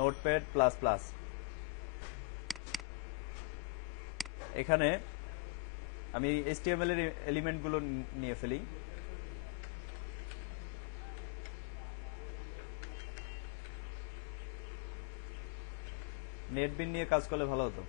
Notepad plus plus. এখানে আমি HTML এর এলিমেন্টগুলো নিয়ে ফেলি। নেটবিন নিয়ে কাজ করলে ভালো হতো।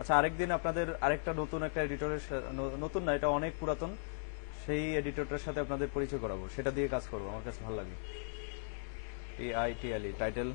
আচ্ছা, আরেকদিন আপনাদের আরেকটা নতুন একটা এডিটরের নতুন না, এটা অনেক পুরাতন, সেই এডিটরটার সাথে আপনাদের পরিচয় করাবো, সেটা দিয়ে কাজ করবো, আমার কাছে ভালো লাগে। TITLE টাইটেল,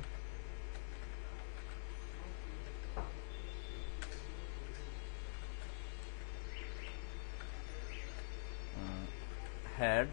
হেড,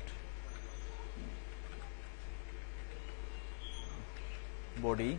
বডি,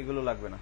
এগুলো লাগবে না।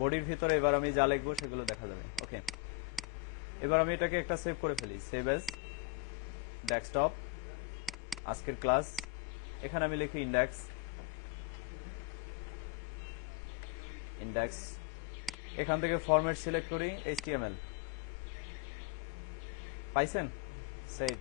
বডির ভিতরে এবার আমি যা লিখবো সেগুলো দেখা যাবে। ওকে, এবার আমি এটাকে একটা সেভ করে ফেলি। সেভ এস ডেস্কটপ, আজকের ক্লাস। এখানে আমি লিখি ইন্ডেক্স, ইন্ডেক্স। এখান থেকে ফরম্যাট সিলেক্ট করি HTML। পাইছেন? সেভ।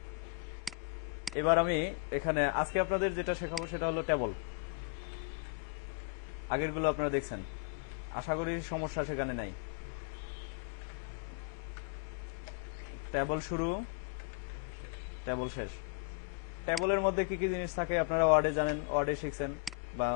এবার আমি এখানে আজকে আপনাদের যেটা শেখাবো সেটা হলো টেবল। আগেরগুলো আপনারা দেখছেন, আশা করি সমস্যা সেখানে নাই। টেবল শুরু, টেবল শেষ। টেবলের মধ্যে কি কি জিনিস থাকে আপনারা ওয়ার্ডে জানেন, ওয়ার্ডে শিখছেন, বা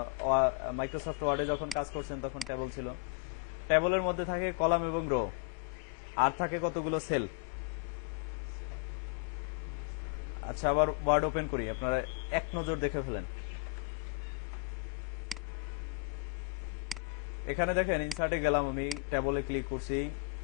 মাইক্রোসফট ওয়ার্ডে যখন কাজ করছেন তখন টেবল ছিল। টেবলের মধ্যে থাকে কলাম এবং রো, আর থাকে কতগুলো সেল। আচ্ছা, আবার ওয়ার্ড ওপেন করি, আপনারা এক নজর দেখে ফেলেন। এখানে দেখেন ইনসার্টে গেলাম, আমি টেবলে ক্লিক করছি,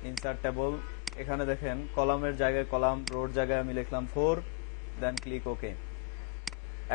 ইনসার্ট টেবল। এখানে দেখেন কলামের জায়গায় কলাম, রোর জায়গায় আমি লিখলাম 4, দেন ক্লিক ওকে।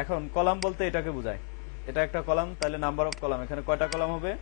এখন কলাম বলতে এটাকে বোঝায়, এটা একটা কলাম, তাহলে নাম্বার অফ কলাম এখানে কয়টা কলাম হবে?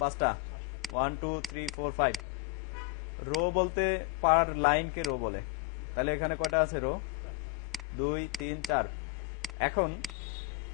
5টা। 1 2 3 4 5। রো বলতে পার লাইনকে রো বলে, তাহলে এখানে কয়টা আছে রো? 2 3 4। এখন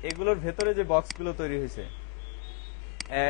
এগুলোর ভেতরে যে বক্সগুলো তৈরি হয়েছে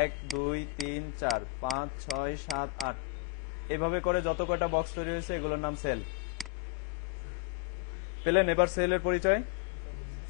1 2 3 4 5 6 7 8, এভাবে করে যত কয়টা বক্স তৈরি হয়েছে এগুলোর নাম সেল। পেলেন? এবার সেলের পরিচয়।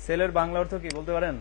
সেলের বাংলা অর্থ কি বলতে পারেন?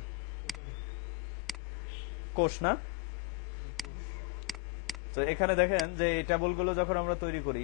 কোষ না? তো এখানে দেখেন যে এই টেবলগুলো যখন আমরা তৈরি করি,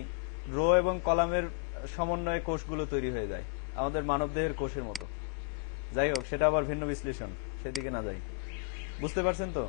রো এবং কলামের সমন্বয়ে কোষগুলো তৈরি হয়ে যায়, আমাদের মানবদেহের কোষের মতো। যাই হোক, সেটা আবার ভিন্ন বিশ্লেষণ, সেদিকে না যাই। বুঝতে পারছেন তো?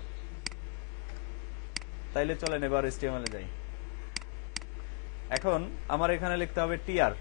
তাইলে চলেন এবার HTML এ যাই। এখন আমার এখানে লিখতে হবে টিআর।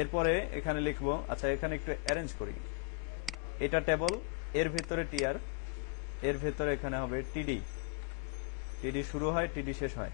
এরপরে এখানে লিখবো, আচ্ছা এখানে একটু অ্যারেঞ্জ করি, এটা টেবল, এর ভেতরে টিআর, এর ভেতরে এখানে হবে টিডি। টিডি শুরু হয়, টিডি শেষ হয়।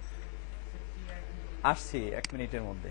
আসছি 1 মিনিটের মধ্যে।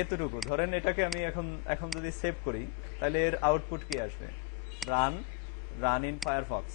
এতটুকু ধরেন, এটাকে আমি এখন এখন যদি সেভ করি তাহলে এর আউটপুট কি আসবে? Run, run in Firefox.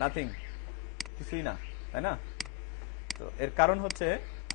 Nothing, কিছুই না, তাই না? তো এর কারণ হচ্ছে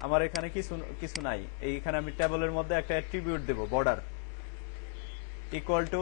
আমার এখানে কিছু কিছু নাই। এইখানে আমি টেবলের মধ্যে একটা অ্যাট্রিবিউট দেব, border equal to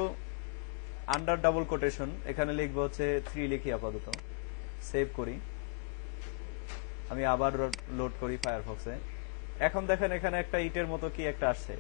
under double quotation, এখানে লিখবো হচ্ছে 3 লিখি আপাতত। সেভ করি, আমি আবার লোড করি ফায়ারফক্সে। এখন দেখেন এখানে একটা ইটের মতো কি একটা আসছে,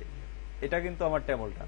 এটা কিন্তু আমার টেবলটা।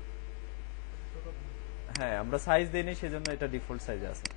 হ্যাঁ, আমরা সাইজ দিইনি, সেজন্য এটা ডিফল্ট সাইজে আছে।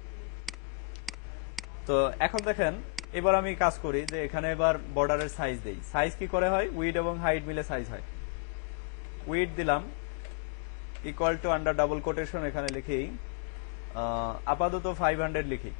তো এখন দেখেন, এবার আমি কাজ করি যে এখানে এবার বর্ডারের সাইজ দেই। সাইজ কি করে হয়? উইড এবং হাইট মিলে সাইজ হয়। উইড দিলাম equal to under double quotation, এখানে লিখি আপাতত 500 লিখি,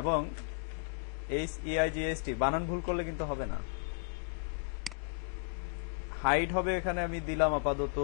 এবং HEIGST বানান ভুল করলে কিন্তু হবে না। হাইট হবে এখানে আমি দিলাম আপাতত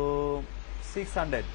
600,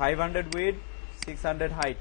500 উইড, 600 হাইট।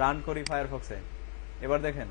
রান করি ফায়ারফক্সে। এবার দেখেন,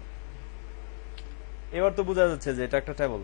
এবার তো বোঝা যাচ্ছে যে এটা একটা টেবল।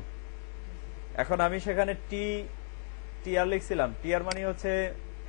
এখন আমি সেখানে টিআর লিখছিলাম, টিআর মানে হচ্ছে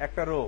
একটা রো,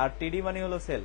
আর টিডি মানে হলো সেল।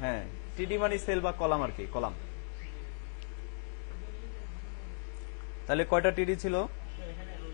হ্যাঁ, টিডি মানে সেল বা কলাম আর কি, কলাম। তাহলে কয়টা টিডি ছিল?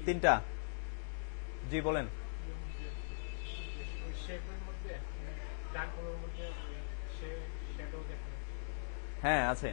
তিনটা। জি বলেন। হ্যাঁ আছে,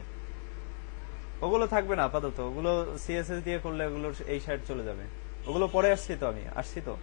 ওগুলো থাকবে না আপাতত, ওগুলো সিএসএস দিয়ে করলে ওগুলো এই সাইড চলে যাবে। ওগুলো পরে আসছি তো, আমি আসছি তো,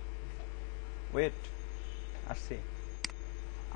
ওয়েট, আসছি।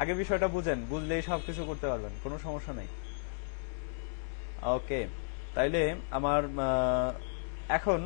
আগে বিষয়টা বুঝেন, বুঝলেই সবকিছু করতে পারবেন, কোনো সমস্যা নেই। ওকে, তাইলে আমার এখন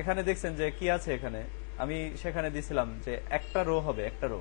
এখানে দেখছেন যে কি আছে এখানে, আমি সেখানে দিছিলাম যে একটা রো হবে, একটা রো,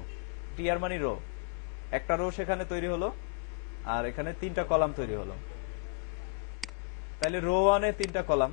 টিআর মানে রো, একটা রো সেখানে তৈরি হলো, আর এখানে তিনটা কলাম তৈরি হলো। তাহলে রো ওয়ানে তিনটা কলাম,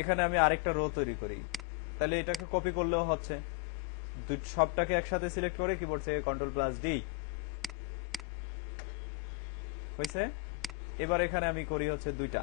এখানে আমি আরেকটা রো তৈরি করি, তাহলে এটাকে কপি করলেও হচ্ছে। সবটাকে একসাথে সিলেক্ট করে কিবোর্ড থেকে Ctrl+D হয়েছে। এবার এখানে আমি করি হচ্ছে দুইটা,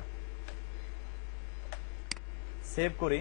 সেভ করি,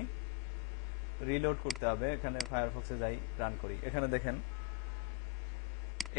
রিলোড করতে হবে, এখানে ফায়ারফক্সে যাই, রান করি। এখানে দেখেন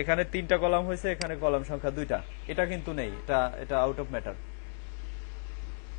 এখানে তিনটা কলাম হয়েছে, এখানে কলাম সংখ্যা দুইটা, এটা কিন্তু নেই, এটা এটা আউট অফ ম্যাটার,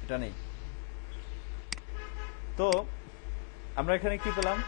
এটা নেই। তো আমরা এখানে কি পেলাম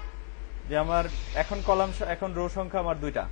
যে আমার এখন কলাম, এখন রো সংখ্যা আমার দুইটা।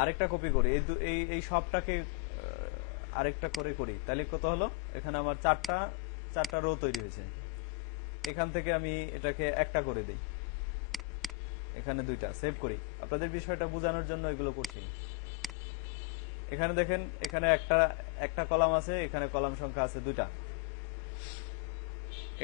আরেকটা কপি করি, এই সবটাকে আরেকটা করে করি, তাহলে কত হলো? এখানে আমার চারটা রো তৈরি হয়েছে। এখান থেকে আমি এটাকে একটা করে দিই, এখানে দুইটা, সেভ করি। আপনাদের বিষয়টা বোঝানোর জন্য এগুলো করছি। এখানে দেখেন, এখানে একটা কলাম আছে, এখানে কলাম সংখ্যা আছে দুইটা,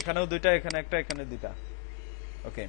এখানেও দুইটা, এখানে একটা, এখানে দুইটা। ওকে,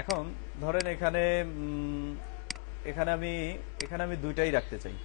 এখন ধরেন এখানে এখানে আমি দুইটাই রাখতে চাই,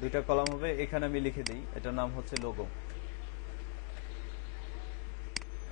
দুইটা কলাম হবে, এখানে আমি লিখে দিই এটার নাম হচ্ছে লোগো,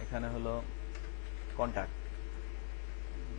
এখানে হলো কন্টাক্ট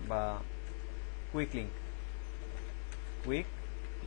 বা কুইক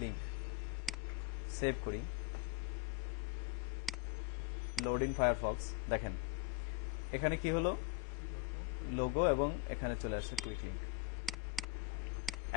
লিংক, সেভ করি, লোডিং ফায়ারফক্স। দেখেন এখানে কি হলো, লোগো, এবং এখানে চলে আসছে কুইক লিংক।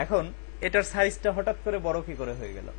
এখন এটার সাইজটা হঠাৎ করে বড় কি করে হয়ে গেল,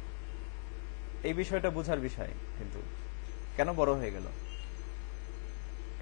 এই বিষয়টা বোঝার বিষয়, কিন্তু কেন বড় হয়ে গেল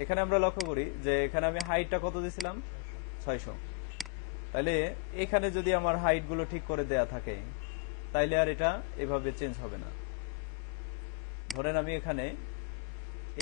এখানে আমরা লক্ষ্য করি যে এখানে আমি হাইটটা কত দিয়েছিলাম, 600। তাহলে এখানে যদি আমার হাইট গুলো ঠিক করে দেয়া থাকে, তাইলে আর এটা এভাবে চেঞ্জ হবে না। ধরেন আমি এখানে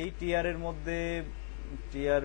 এই টিআর এর মধ্যে, টিআর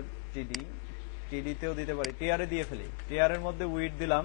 টিডি তেও দিতে পারি, টিআর এ দিয়ে ফেলি, টিআর এর মধ্যে উইড দিলাম,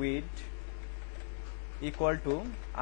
weed equal to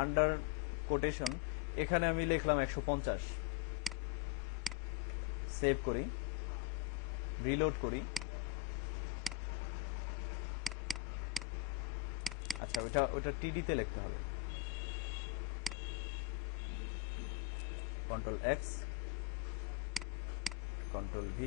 under quotation, এখানে আমি লিখলাম 150, সেভ করি, রিলোড করি। আচ্ছা, ওটা টিডি তে লিখতে হবে, Ctrl+X, Ctrl+V,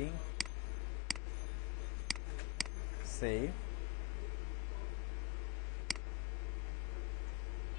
সেভ,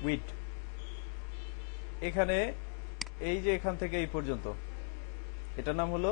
উইড। এখানে এই যে এখান থেকে এই পর্যন্ত, এটার নাম হলো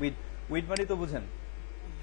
উইড। উইড মানে তো বুঝেন,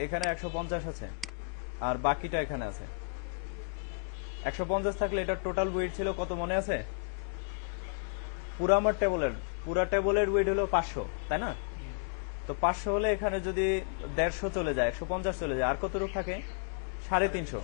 এখানে 150 আছে, আর বাকিটা এখানে আছে। 150 থাকলে এটা টোটাল উইড ছিল কত মনে আছে? পুরা আমার পুরা টেবলের উইড হলো 500, তাই না? তো 500 হলে এখানে যদি 150 চলে যায়, 150 চলে যায়, আর কতটুকু থাকে? 350।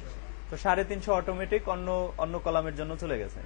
তো 350 অটোমেটিক অন্য কলামের জন্য চলে গেছে।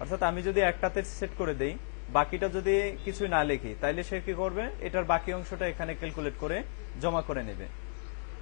অর্থাৎ আমি যদি একটাতে সেট করে দেই, বাকিটা যদি কিছু না লিখি, তাইলে সে কি করবে, এটার বাকি অংশটা এখানে ক্যালকুলেট করে জমা করে নেবে।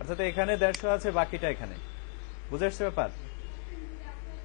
অর্থাৎ এখানে 150 আছে, বাকিটা এখানে। বুঝে আসছে ব্যাপার?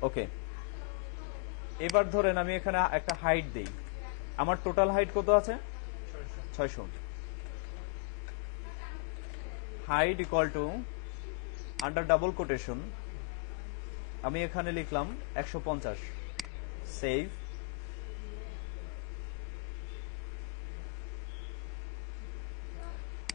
ওকে, এবার ধরেন আমি এখানে একটা হাইট দেই, আমার টোটাল হাইট কত আছে? 600। Height equal to under double quotation আমি এখানে লিখলাম 150, সেভ,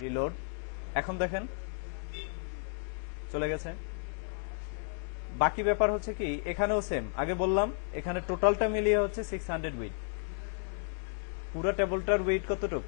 রিলোড। এখন দেখেন চলে গেছে। বাকি ব্যাপার হচ্ছে কি, এখানেও সেম, আগে বললাম এখানে টোটালটা মিলিয়ে হচ্ছে 600 উইড, পুরো টেবিলটার ওয়েট কতটুক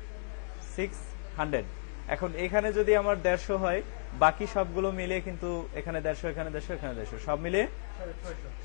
600। এখন এখানে যদি আমার 150 হয়, বাকি সবগুলো মিলে কিন্তু এখানে 150, এখানে 150, এখানে 150, সব মিলে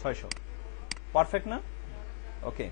600। পারফেক্ট না? ওকে,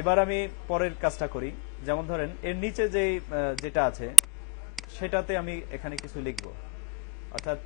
এবার আমি পরের কাজটা করি। যেমন ধরেন এর নিচে যেটা আছে সেটাতে আমি এখানে কিছু লিখব, অর্থাৎ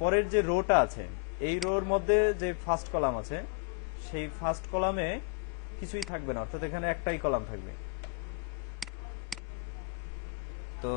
পরের যে রোটা আছে এই রোর মধ্যে যে ফার্স্ট কলাম আছে সেই ফার্স্ট কলামে কিছুই থাকবে না, অর্থাৎ এখানে একটাই কলাম থাকবে। তো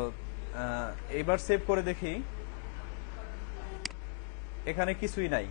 এবার সেভ করে দেখি, এখানে কিছুই নাই,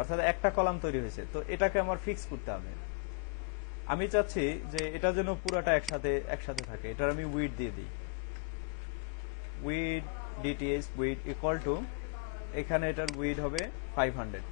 অর্থাৎ একটা কলাম তৈরি হয়েছে। তো এটাকে আমার ফিক্স করতে হবে। আমি চাচ্ছি যে এটা যেন পুরাটা একসাথে থাকে। এটার আমি উইড দিয়ে দিই, weed DTS weed equal to, এখানে এটার উইড হবে 500।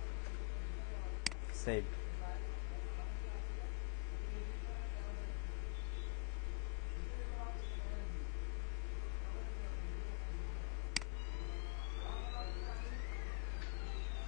সেভ।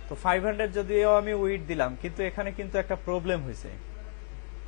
তো 500 যদিও আমি উইড দিলাম, কিন্তু এখানে কিন্তু একটা প্রবলেম হয়েছে।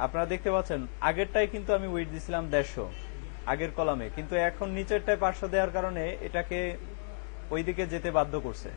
আপনারা দেখতে পাচ্ছেন আগেরটাই কিন্তু আমি উইড দিছিলাম 150 আগের কলামে, কিন্তু এখন নিচেরটায় 500 দেওয়ার কারণে এটাকে ওইদিকে যেতে বাধ্য করছে।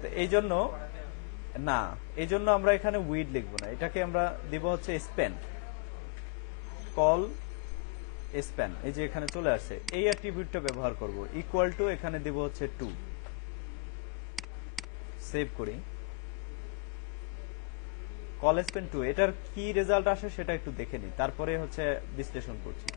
তো এই জন্য আমরা এখানে উইড লিখবো না, এটাকে আমরা দিব হচ্ছে স্প্যান, কল স্প্যান। এই যে এখানে চলে আসছে, এই অ্যাট্রিবিউটটা ব্যবহার করব। ইকুয়াল টু এখানে দিব হচ্ছে 2। সেভ করি, কল স্প্যান 2। এটার কি রেজাল্ট আসে সেটা একটু দেখে নিই, তারপরে হচ্ছে বিশ্লেষণ করছি।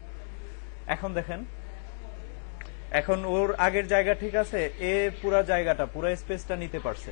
এখন দেখেন, এখন ওর আগের জায়গা ঠিক আছে, এ পুরা জায়গাটা পুরা স্পেসটা নিতে পারছে।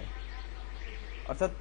অর্থাৎ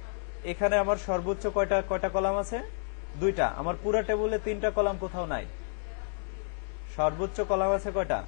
এখানে আমার সর্বোচ্চ কয়টা কলাম আছে? 2টা। আমার পুরা টেবিলে 3টা কলাম কোথাও নাই। সর্বোচ্চ কলাম আছে কয়টা?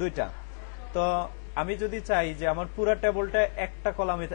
2টা। তো আমি যদি চাই যে আমার পুরা টেবিলটা একটা কলামে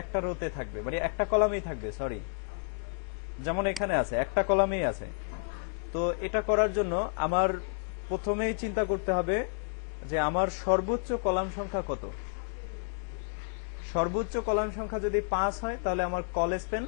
একটা রোতে থাকবে, মানে একটা কলামেই থাকবে, সরি, যেমন এখানে আছে একটা কলামেই আছে। তো এটা করার জন্য আমার প্রথমেই চিন্তা করতে হবে যে আমার সর্বোচ্চ কলাম সংখ্যা কত। সর্বোচ্চ কলাম সংখ্যা যদি 5 হয় তাহলে আমার কল স্প্যান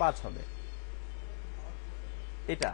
5 হবে। এটা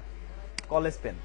কল স্প্যান,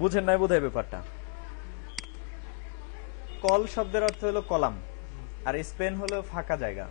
বুঝেন নাই বোধহয় ব্যাপারটা? কল শব্দের অর্থ হলো কলাম, আর স্প্যান হলো ফাঁকা জায়গা।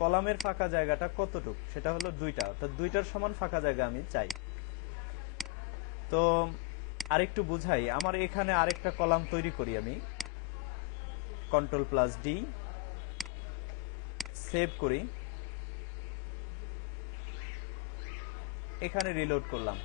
কলামের ফাঁকা জায়গাটা কতটুক? সেটা হলো 2টা, অর্থাৎ 2টার সমান ফাঁকা জায়গা আমি চাই। তো আরেকটু বুঝাই, আমার এখানে আরেকটা কলাম তৈরি করি আমি, Ctrl+D, সেভ করি, এখানে রিলোড করলাম।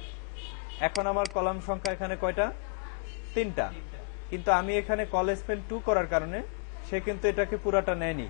এখন আমার কলাম সংখ্যা এখানে কয়টা? 3টা। কিন্তু আমি এখানে কল স্প্যান 2 করার কারণে সে কিন্তু এটাকে পুরাটা নেয়নি,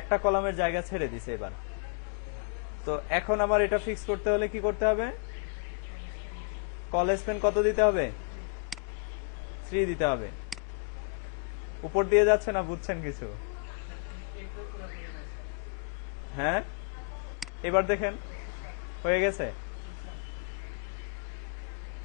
একটা কলামের জায়গা ছেড়ে দিছে এবার। তো এখন আমার এটা ফিক্স করতে হলে কি করতে হবে? কল স্প্যান কত দিতে হবে? 3 দিতে হবে। উপর দিয়ে যাচ্ছে না, বুঝছেন কিছু? হ্যাঁ, এবার দেখেন হয়ে গেছে।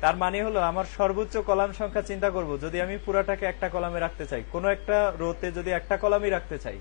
তার মানে হলো আমার সর্বোচ্চ কলাম সংখ্যা চিন্তা করব, যদি আমি পুরাটাকে একটা কলামে রাখতে চাই, কোন একটা রোতে যদি একটা কলামই রাখতে চাই,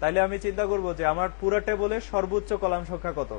তাহলে আমি চিন্তা করব যে আমার পুরো টেবিলে সর্বোচ্চ কলাম সংখ্যা কত,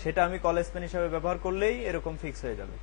সেটা আমি কল স্প্যান হিসেবে ব্যবহার করলেই এরকম ফিক্স হয়ে যাবে।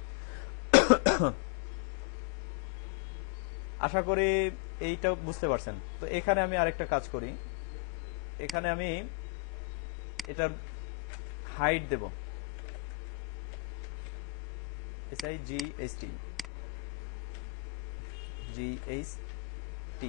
আশা করি এইটা বুঝতে পারছেন। তো এখানে আমি আরেকটা কাজ করি, এখানে আমি এটার হাইট দেব, GHT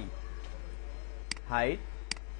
হাইট।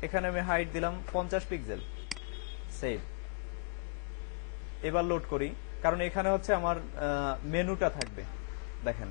এখানে আমি হাইট দিলাম 50 পিক্সেল। সেভ। এবার লোড করি, কারণ এখানে হচ্ছে আমার মেনুটা থাকবে। দেখেন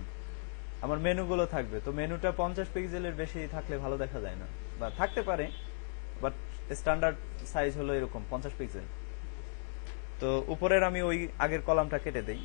আমার মেনুগুলো থাকবে, তো মেনুটা 50 পিক্সেলের বেশি থাকলে ভালো দেখা যায় না, বা থাকতে পারে, বাট স্ট্যান্ডার্ড সাইজ হলো এরকম 50 পিক্সেল। তো উপরের আমি ওই আগের কলামটা কেটে দেই,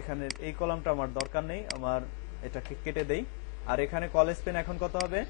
এখানে এই কলামটা আমার দরকার নেই, আমার এটাকে কেটে দেই। আর এখানে কল স্প্যান এখন কত হবে?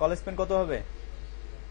কল স্প্যান কত হবে?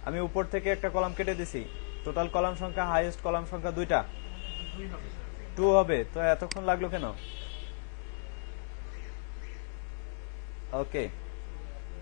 আমি উপর থেকে একটা কলাম কেটে দিছি, টোটাল কলাম সংখ্যা, হাইয়েস্ট কলাম সংখ্যা 2টা, 2 হবে। তো এতক্ষণ লাগলো কেন? ওকে,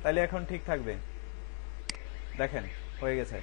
তাহলে এখন ঠিক থাকবে। দেখেন হয়ে গেছে।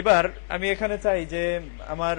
এবার আমি এখানে চাই যে আমার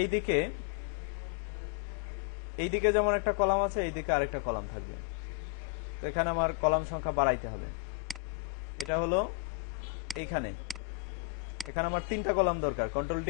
এইদিকে এইদিকে যেমন একটা কলাম আছে, এইদিকে আরেকটা কলাম থাকবে। তো এখানে আমার কলাম সংখ্যা বাড়াইতে হবে। এটা হলো এইখানে, এখানে আমার 3টা কলাম দরকার, কন্ট্রোল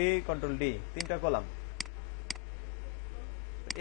ডি 3টা কলাম।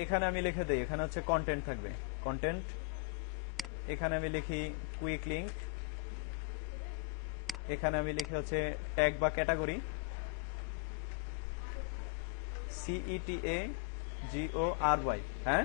এখানে আমি লিখে দেই, এখানে হচ্ছে কন্টেন্ট থাকবে, কন্টেন্ট। এখানে আমি লিখি কুইক লিঙ্ক, এখানে আমি লিখি হচ্ছে ট্যাগ বা ক্যাটাগরি, CETAGORY, হ্যাঁ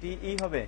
TE হবে,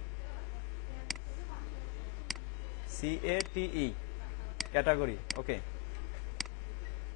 CATE, ক্যাটাগরি। ওকে,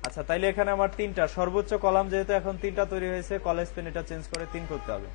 আচ্ছা তাইলে এখানে আমার 3টা সর্বোচ্চ কলাম, যেহেতু এখন 3টা তৈরি হয়েছে, কলেজ পেন এটা চেঞ্জ করে 3 করতে হবে।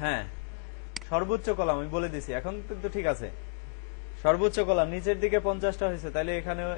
হ্যাঁ, সর্বোচ্চ কলাম আমি বলে দিছি, এখন কিন্তু ঠিক আছে। সর্বোচ্চ কলাম নিচের দিকে 50টা হয়েছে, তাহলে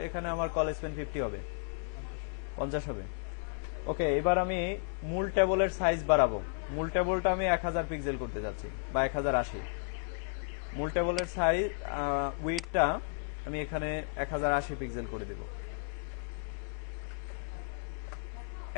এখানে আমার কলেজ পেন 50 হবে, 50 হবে। ওকে, এবার আমি মূল টেবলের সাইজ বাড়াবো। মূল টেবলটা আমি 1000 পিক্সেল করতে যাচ্ছি, বা 1080। মূল টেবলের সাইজ উইডথটা আমি এখানে 1080 পিক্সেল করে দেব,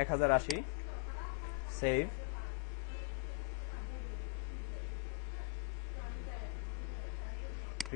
1080। Save,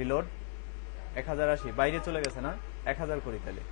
reload. 1080 বাইরে চলে গেছে না, 1000 করি তাহলে,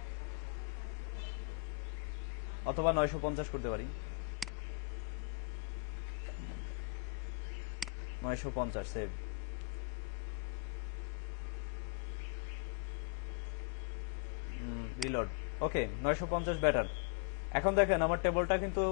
অথবা 950 করতে পারি, 950। Save, reload. Okay, 950 better. এখন দেখেন আমার টেবলটা কিন্তু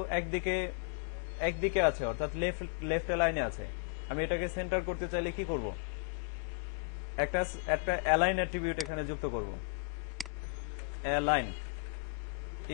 একদিকে আছে, অর্থাৎ লেফট লাইনে আছে। আমি এটাকে সেন্টার করতে চাইলে কি করব? একটা অ্যালাইন অ্যাট্রিবিউট এখানে যুক্ত করব। Align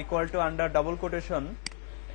equal to under double quotation,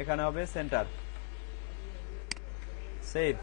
এখানে হবে সেন্টার। Save,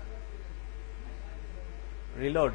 reload.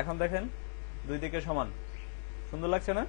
এখন দেখেন দুই দিকে সমান, সুন্দর লাগছে না?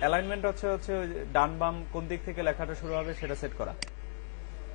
অ্যালাইনমেন্ট হচ্ছে ডান বাম কোন দিক থেকে লেখাটা শুরু হবে সেটা সেট করা।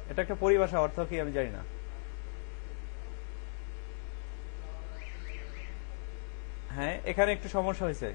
এটা একটা পরিভাষা, অর্থ কি আমি জানি না। হ্যাঁ, এখানে একটু সমস্যা হয়েছে,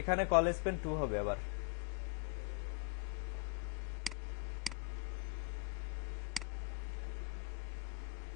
এখানে কলেজ পেন 2 হবে। আবার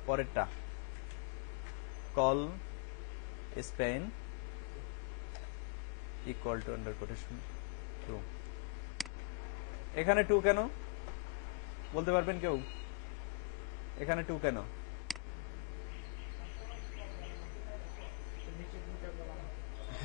পরেরটা call Spain equal to under quotation 2। এখানে 2 কেন বলতে পারবেন কেউ? এখানে 2 কেন?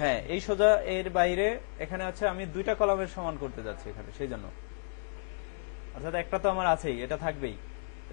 হ্যাঁ, এই সোজা এর বাইরে এখানে আছে, আমি 2টা কলামের সমান করতে যাচ্ছি এখানে, সেই জন্য। অর্থাৎ একটা তো আমার আছেই, এটা থাকবেই।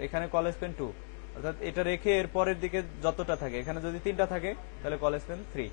এখানে কলেজ পেন 2, অর্থাৎ এটা রেখে এর পরের দিকে যতটা থাকে, এখানে যদি 3টা থাকে তাহলে কলেজ পেন 3।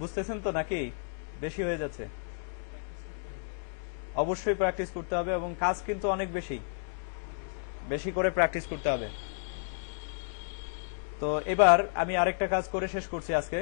বুঝতেছেন তো নাকি বেশি হয়ে যাচ্ছে? অবশ্যই প্র্যাকটিস করতে হবে, এবং কাজ কিন্তু অনেক বেশি করে প্র্যাকটিস করতে হবে। তো এবার আমি আরেকটা কাজ করে শেষ করছি আজকে।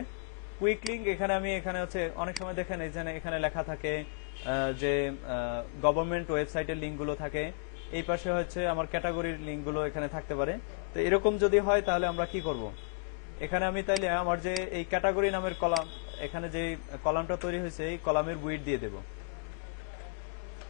কুইক লিঙ্ক, এখানে হচ্ছে অনেক সময় দেখেন এখানে লেখা থাকে যে গভর্নমেন্ট ওয়েবসাইটের লিঙ্কগুলো থাকে, এই পাশে হচ্ছে আমার ক্যাটাগরির লিঙ্কগুলো এখানে থাকতে পারে। তো এরকম যদি হয় তাহলে আমরা কি করব? এখানে আমি তাইলে আমার যে এই ক্যাটাগরি নামের কলাম, এখানে যে কলামটা তৈরি হয়েছে এই কলামের উইডথ দিয়ে দেব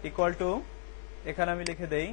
ইকুয়াল টু, এখানে আমি লিখে দেই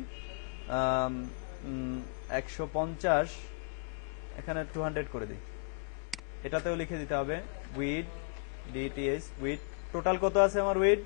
150, এখানে 200 করে দিই। এটাতেও লিখে দিতে হবে উইডথ, ডিটিএস উইডথ। টোটাল কত আছে আমার উইডথ?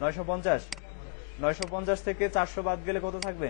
950। 950 থেকে 400 বাদ গেলে কত থাকবে?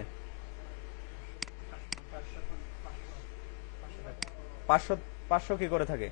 500 কি করে থাকে?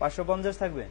550 থাকবে।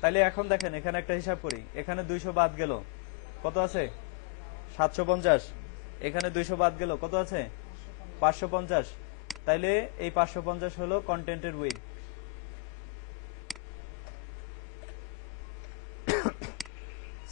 তাইলে এখন দেখেন এখানে একটা হিসাব করি, এখানে 200 বাদ গেল, কত আছে? 750। এখানে 200 বাদ গেল, কত আছে? 550। তাইলে এই 550 হলো কন্টেন্টের উইডথ।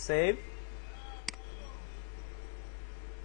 Save,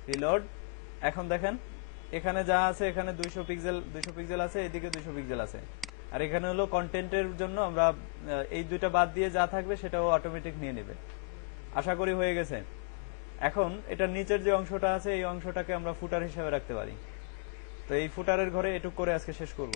reload. এখন দেখেন এখানে যা আছে, এখানে 200 পিক্সেল আছে, এদিকে 200 পিক্সেল আছে। আর এখানে হলো কন্টেন্টের জন্য আমরা এই দুইটা বাদ দিয়ে যা থাকবে সেটাও অটোমেটিক নিয়ে নেবে। আশা করি হয়ে গেছে। এখন এটার নিচের যে অংশটা আছে এই অংশটাকে আমরা ফুটার হিসাবে রাখতে পারি। তো এই ফুটারের ঘরে এটুক করে আজকে শেষ করব।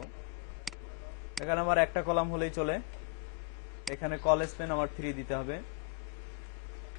এখানে আমার একটা কলাম হলেই চলে। এখানে কল স্পেন আমার 3 দিতে হবে।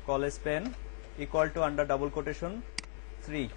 Call Spain equal to under double quotation 3।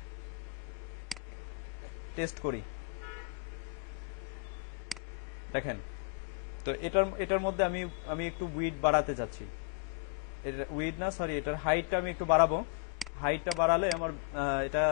Test করি, দেখেন। তো এটার মধ্যে আমি একটু উইড বাড়াতে চাচ্ছি। উইড না, সরি, এটার হাইটটা আমি একটু বাড়াবো। হাইটটা বাড়ালে আমার এটা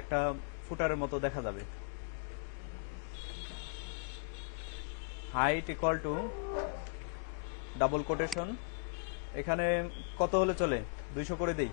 একটা ফুটারের মতো দেখা যাবে। Height equal to double quotation, এখানে কত হলে চলে? 200 করে দেই।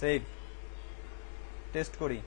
সেভ, টেস্ট করি।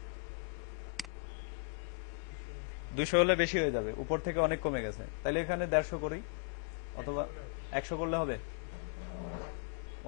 200 হলে বেশি হয়ে যাবে, উপর থেকে অনেক কমে গেছে। তাহলে এখানে 150 করি, অথবা 100 করলে হবে।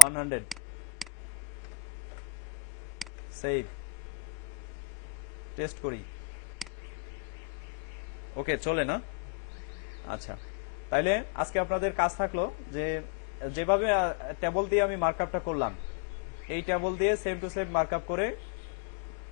100, সেভ, টেস্ট করি। ওকে, চলে না? আচ্ছা, তাইলে আজকে আপনাদের কাজ থাকলো যে যেভাবে টেবল দিয়ে আমি মার্কআপটা করলাম, এই টেবল দিয়ে সেম টু সেম মার্কআপ করে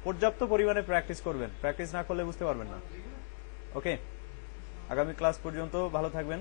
পর্যাপ্ত পরিমাণে প্র্যাকটিস করবেন। প্র্যাকটিস না করলে বুঝতে পারবেন না। ওকে, আগামী ক্লাস পর্যন্ত ভালো থাকবেন।